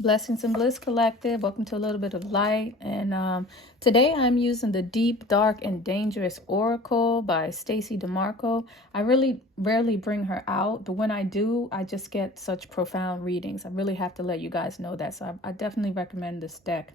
Blessings and Bliss Collective. Welcome to a little bit of light. And today I'm using the Deep, Dark, and Dangerous Oracle by Stacy DeMarco. I really rarely bring her out, but when I do, I just get such profound readings. I really have to let you guys know that. So I definitely recommend this deck.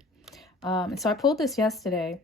And so I pulled this yesterday,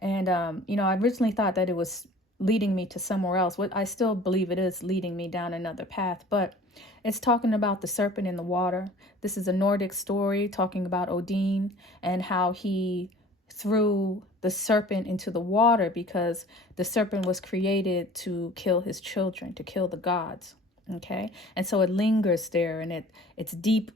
and I originally thought that it was leading me to somewhere else. What I still believe it is leading me down another path, but it's talking about the serpent in the water. This is a Nordic story talking about Odin and how he threw the serpent into the water because the serpent was created to kill his children, to kill the gods. Okay, and so it lingers there, and it's deep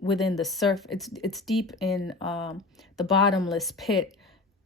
within the surf. It's deep in the bottomless pit,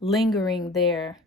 lingering there,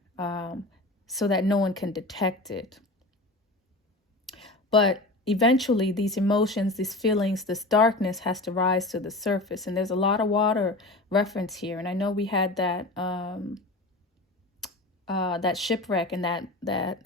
so that no one can detect it. But eventually these emotions, these feelings, this darkness has to rise to the surface. And there's a lot of water reference here. And I know we had that that shipwreck and that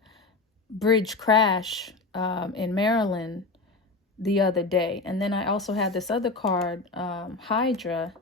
bridge crash in Maryland the other day. And then I also had this other card, Hydra,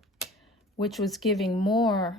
which was giving more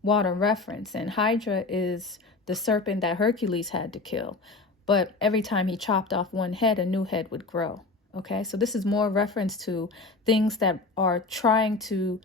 water reference. And Hydra is the serpent that Hercules had to kill. But every time he chopped off one head, a new head would grow. Okay, so this is more reference to things that are trying to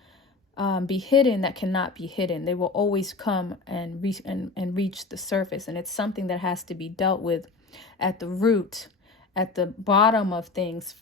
be hidden that cannot be hidden. They will always come and reach the surface. And it's something that has to be dealt with at the root, at the bottom of things,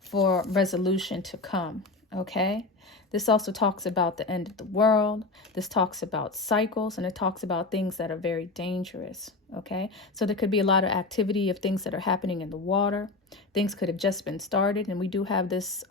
for resolution to come. Okay, this also talks about the end of the world. This talks about cycles, and it talks about things that are very dangerous. Okay, so there could be a lot of activity of things that are happening in the water. Things could have just been started, and we do have this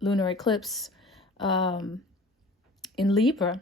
lunar eclipse in Libra.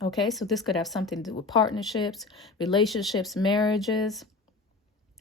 Okay, so this could have something to do with partnerships, relationships, marriages.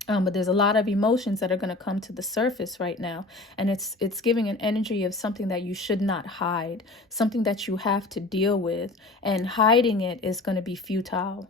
But there's a lot of emotions that are going to come to the surface right now. And it's giving an energy of something that you should not hide, something that you have to deal with. And hiding it is going to be futile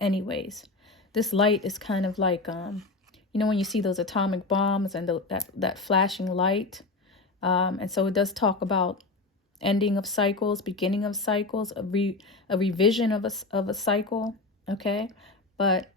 anyways. This light is kind of like, when you see those atomic bombs and that flashing light. And so it does talk about ending of cycles, beginning of cycles, a revision of a cycle. Okay, but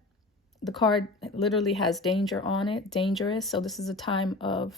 the card literally has danger on it, dangerous. So this is a time of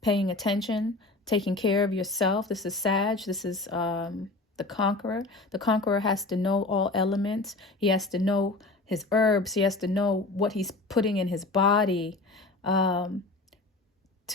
paying attention, taking care of yourself. This is Sag. This is the conqueror. The conqueror has to know all elements. He has to know his herbs. He has to know what he's putting in his body to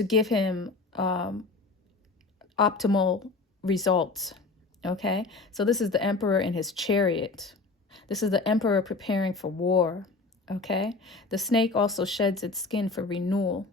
give him optimal results. Okay, so this is the emperor in his chariot. This is the emperor preparing for war. Okay, the snake also sheds its skin for renewal.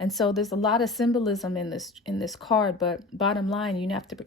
And so there's a lot of symbolism in this card, but bottom line,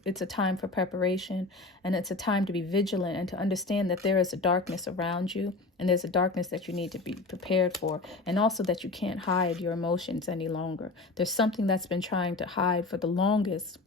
it's a time for preparation, and it's a time to be vigilant and to understand that there is a darkness around you, and there's a darkness that you need to be prepared for, and also that you can't hide your emotions any longer. There's something that's been trying to hide for the longest,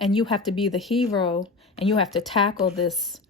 and you have to be the hero, and you have to tackle this.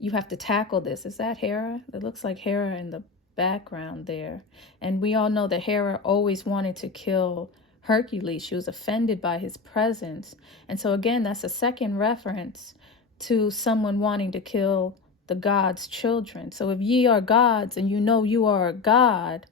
You have to tackle this. Is that Hera? It looks like Hera in the background there. And we all know that Hera always wanted to kill Hercules. She was offended by his presence. And so again, that's a second reference to someone wanting to kill the god's children. So if ye are gods and you know you are a god,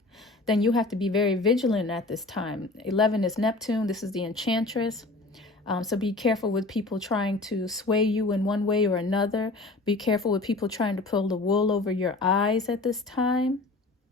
then you have to be very vigilant at this time. 11 is Neptune. This is the enchantress. So be careful with people trying to sway you in one way or another. Be careful with people trying to pull the wool over your eyes at this time.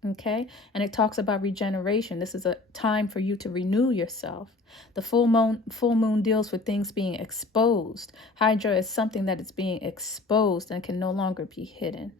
Okay, and it talks about regeneration. This is a time for you to renew yourself. The full moon deals with things being exposed. Hydra is something that is being exposed and can no longer be hidden.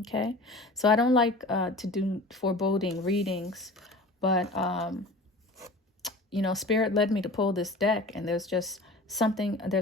Okay, so I don't like to do foreboding readings, but Spirit led me to pull this deck, and there's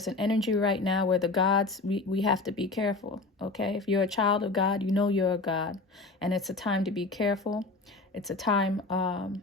an energy right now where the gods, we have to be careful. Okay, if you're a child of God, you know you're a God, and it's a time to be careful. It's a time, I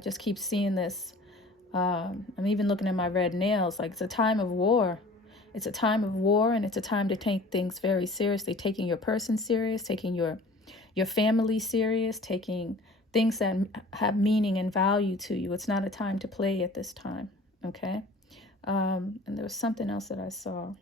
just keep seeing this. I'm even looking at my red nails. Like, it's a time of war. It's a time of war, and it's a time to take things very seriously, taking your person serious, taking your family serious, taking things that have meaning and value to you. It's not a time to play at this time, okay? And there was something else that I saw.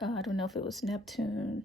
I don't know if it was Neptune.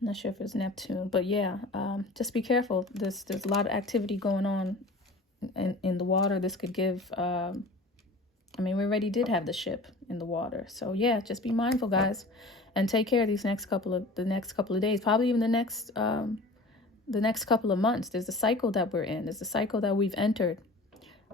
I'm not sure if it was Neptune, but yeah, just be careful. There's a lot of activity going on in the water. This could give, I mean, we already did have the ship in the water. So yeah, just be mindful, guys, and take care of the next couple of days, probably even the next couple of months. There's a cycle that we're in. There's a cycle that we've entered.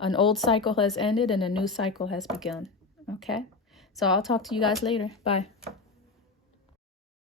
An old cycle has ended and a new cycle has begun. Okay? So I'll talk to you guys later. Bye.